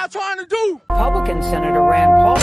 y'all trying to do? Republican Senator Rand Paul.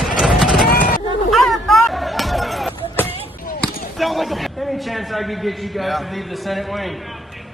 Any chance I could get you guys to leave the Senate wing?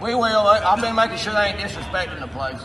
We will. I've been making sure they ain't disrespecting the place.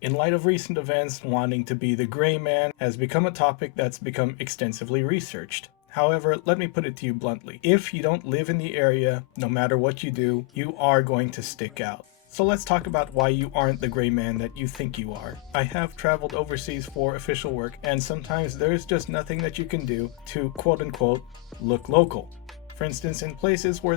In light of recent events, wanting to be the gray man has become a topic that's become extensively researched. However, let me put it to you bluntly. If you don't live in the area, no matter what you do, you are going to stick out. So let's talk about why you aren't the gray man that you think you are. I have traveled overseas for official work, and sometimes there's just nothing that you can do to quote-unquote look local. For instance, in places where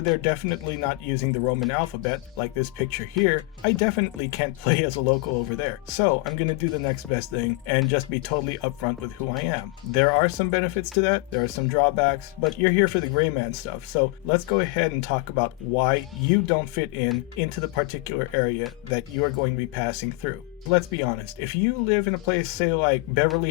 they're definitely not using the Roman alphabet, like this picture here, I definitely can't play as a local over there. So I'm gonna do the next best thing and just be totally upfront with who I am. There are some benefits to that, there are some drawbacks, but you're here for the gray man stuff. So let's go ahead and talk about why you don't fit into the particular area that you are going to be passing through. Let's be honest, if you live in a place, say like Beverly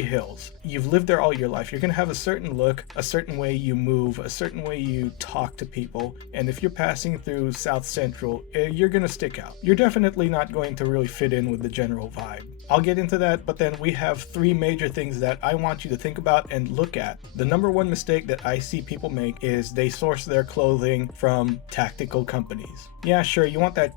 Hills, you've lived there all your life, you're going to have a certain look, a certain way you move, a certain way you talk to people, and if you're passing through South Central, you're going to stick out. You're definitely not going to really fit in with the general vibe. I'll get into that, but then we have three major things that I want you to think about and look at. The number one mistake that I see people make is they source their clothing from tactical companies. Yeah, sure, you want that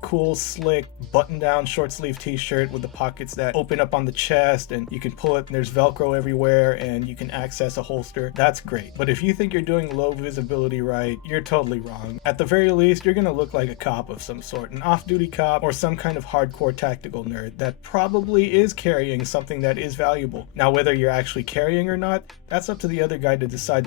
cool, slick, button-down short sleeve t-shirt with the pockets that open up on the chest and you can pull it and there's Velcro everywhere and you can access a holster. That's great. But if you think you're doing low visibility right, you're totally wrong. At the very least, you're gonna look like a cop of some sort, an off-duty cop or some kind of hardcore tactical nerd that probably is carrying something that is valuable. Now, whether you're actually carrying or not, that's up to the other guy to decide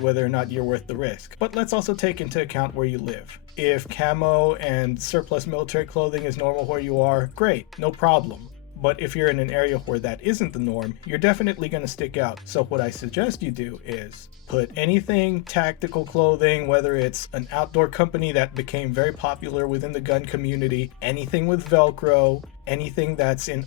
whether or not you're worth the risk. But let's also take into account where you live. If camo and surplus military clothing is normal where you are, great, no problem. But if you're in an area where that isn't the norm, you're definitely going to stick out. So what I suggest you do is put anything tactical clothing, whether it's an outdoor company that became very popular within the gun community, anything with Velcro, anything that's in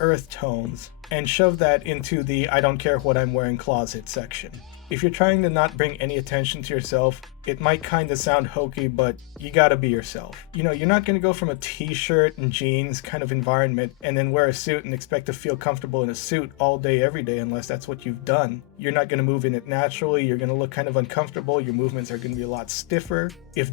earth tones, and shove that into the I don't care what I'm wearing closet section. If you're trying to not bring any attention to yourself, it might kind of sound hokey, but you gotta be yourself. You know, you're not gonna go from a t-shirt and jeans kind of environment and then wear a suit and expect to feel comfortable in a suit all day, every day, unless that's what you've done. You're not gonna move in it naturally, you're gonna look kind of uncomfortable, your movements are gonna be a lot stiffer. If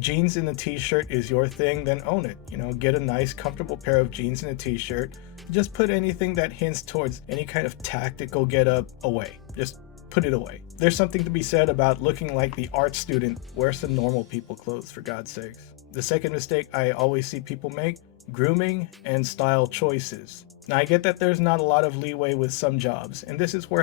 jeans and a t-shirt is your thing, then own it. You know, get a nice, comfortable pair of jeans and a t-shirt. Just put anything that hints towards any kind of tactical getup away. Just put it away. There's something to be said about looking like the art student. Wear some normal people clothes, for God's sakes. The second mistake I always see people make, grooming and style choices. Now I get that there's not a lot of leeway with some jobs, and this is where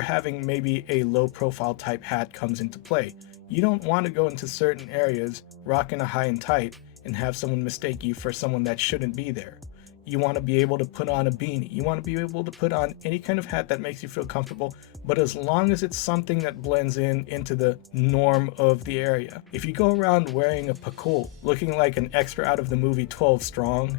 having maybe a low profile type hat comes into play. You don't want to go into certain areas, rocking a high and tight, and have someone mistake you for someone that shouldn't be there. You want to be able to put on a beanie. You want to be able to put on any kind of hat that makes you feel comfortable, but as long as it's something that blends into the norm of the area. If you go around wearing a pakul, looking like an extra out of the movie 12 Strong,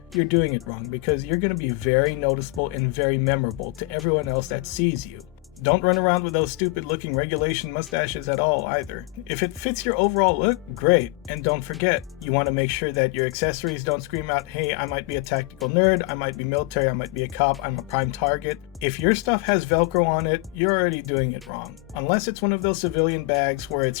you're doing it wrong because you're going to be very noticeable and very memorable to everyone else that sees you. Don't run around with those stupid looking regulation mustaches at all either. If it fits your overall look, great. And don't forget, you want to make sure that your accessories don't scream out, hey, I might be a tactical nerd, I might be military, I might be a cop, I'm a prime target. If your stuff has Velcro on it, you're already doing it wrong. Unless it's one of those civilian bags where it's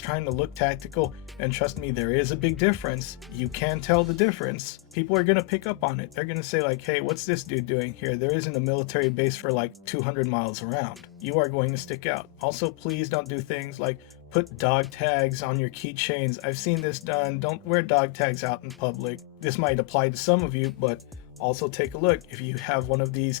trying to look tactical, and trust me, there is a big difference. You can tell the difference. People are going to pick up on it. They're going to say like, hey, what's this dude doing here? There isn't a military base for like 200 miles around. You are going to stick out. Also, please don't do things like put dog tags on your keychains. I've seen this done. Don't wear dog tags out in public. This might apply to some of you, but also take a look. If you have one of these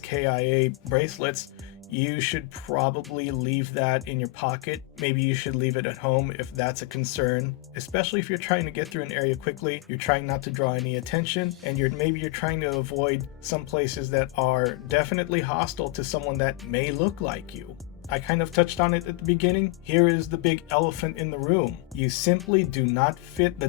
KIA bracelets, you should probably leave that in your pocket. Maybe you should leave it at home if that's a concern, especially if you're trying to get through an area quickly, you're trying not to draw any attention, and maybe you're trying to avoid some places that are definitely hostile to someone that may look like you. I kind of touched on it at the beginning. Here is the big elephant in the room. You simply do not fit the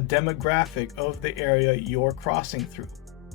demographic of the area you're crossing through.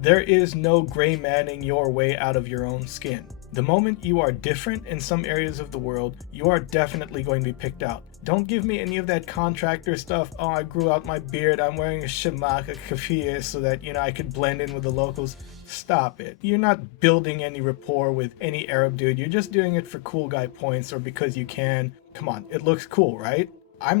There is no gray manning your way out of your own skin. The moment you are different in some areas of the world, you are definitely going to be picked out. Don't give me any of that contractor stuff. Oh, I grew out my beard, I'm wearing a shamak, a kafir, so that, I could blend in with the locals. Stop it. You're not building any rapport with any Arab dude. You're just doing it for cool guy points or because you can. Come on, it looks cool, right? I'm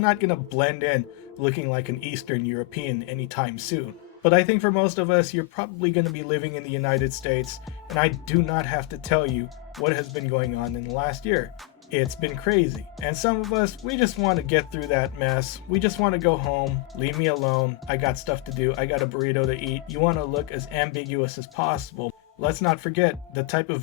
not gonna blend in looking like an Eastern European anytime soon. But I think for most of us, you're probably going to be living in the United States, and I do not have to tell you what has been going on in the last year. It's been crazy. And some of us, we just want to get through that mess. We just want to go home. Leave me alone. I got stuff to do. I got a burrito to eat. You want to look as ambiguous as possible. Let's not forget the type of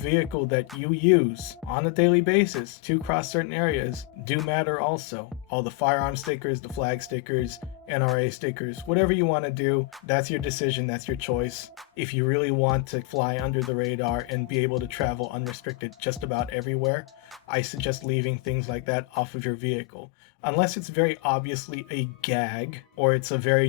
vehicle that you use on a daily basis to cross certain areas do matter also. All the firearm stickers, the flag stickers, NRA stickers, whatever you want to do, that's your decision, that's your choice. If you really want to fly under the radar and be able to travel unrestricted just about everywhere, I suggest leaving things like that off of your vehicle. Unless it's very obviously a gag or it's a very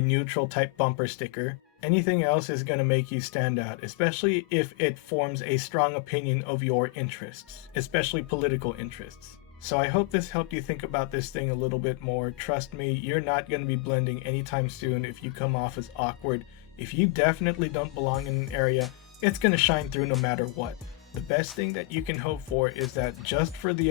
neutral type bumper sticker. Anything else is going to make you stand out, especially if it forms a strong opinion of your interests, especially political interests. So I hope this helped you think about this thing a little bit more. Trust me, you're not going to be blending anytime soon if you come off as awkward. If you definitely don't belong in an area, it's going to shine through no matter what. The best thing that you can hope for is that just for the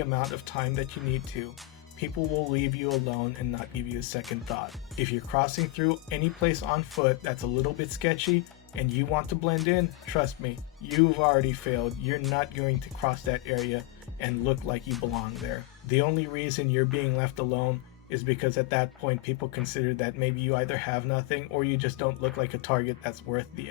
amount of time that you need to, people will leave you alone and not give you a second thought. If you're crossing through any place on foot that's a little bit sketchy and you want to blend in, trust me, you've already failed. You're not going to cross that area and look like you belong there. The only reason you're being left alone is because at that point people consider that maybe you either have nothing or you just don't look like a target that's worth the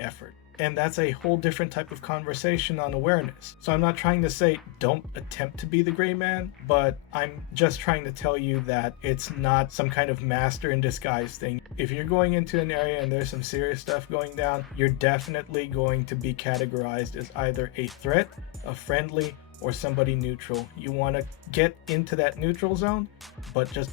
effort. And that's a whole different type of conversation on awareness. So I'm not trying to say don't attempt to be the gray man, but I'm just trying to tell you that it's not some kind of master in disguise thing. If you're going into an area and there's some serious stuff going down, you're definitely going to be categorized as either a threat, a friendly, or somebody neutral. You want to get into that neutral zone, but just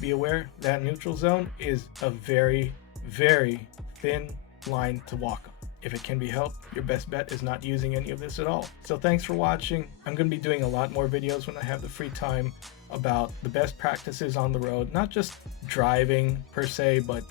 be aware that neutral zone is a very, very thin line to walk on. If it can be helped, your best bet is not using any of this at all. So thanks for watching. I'm going to be doing a lot more videos when I have the free time about the best practices on the road, not just driving per se, but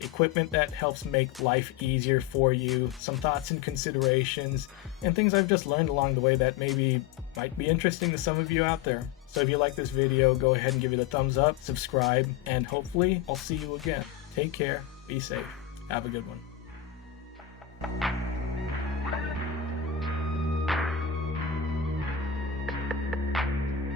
equipment that helps make life easier for you, some thoughts and considerations, and things I've just learned along the way that maybe might be interesting to some of you out there. So if you like this video, go ahead and give it a thumbs up, subscribe, and hopefully I'll see you again. Take care, be safe, have a good one.